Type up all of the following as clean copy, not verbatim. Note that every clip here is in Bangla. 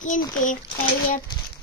কিনতে তাই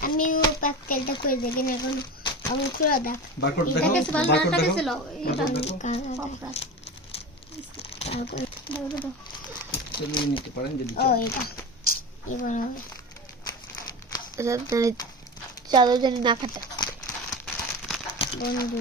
আমিও প্যাকেটটা করে দেখি না এখন অঙ্কুরা দেখ চাদর জানি না খাটা বন্ধু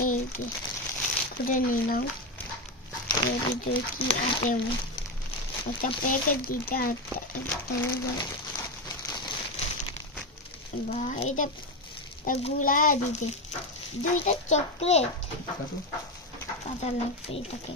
এই যে খুঁজে নিলাম এর ভিতরে কি আছে একটা প্যাকেট দিতে বা এটা গুলা দিতে দুইটা চকলেট কাটা লাগবে এটাকে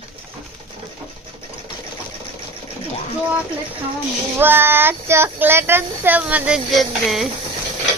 চকলেট খাওয়া চকলেট আনছে আমাদের জন্য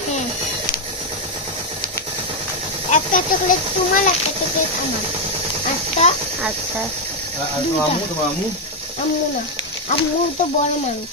হ্যাঁ একটা চকলেট তোমার একটা চকলেট আমার আচ্ছা আচ্ছা আম্মু না আম্মু তো বড় মানুষ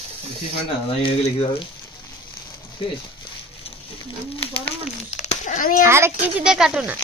আমি আর কিছু দিয়ে কাটো না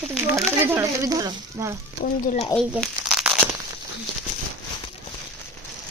তুমি ধরো বন্ধুরা এই যে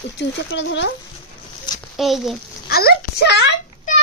একটু উঁচু করে ধরো এই যে আলো চারটা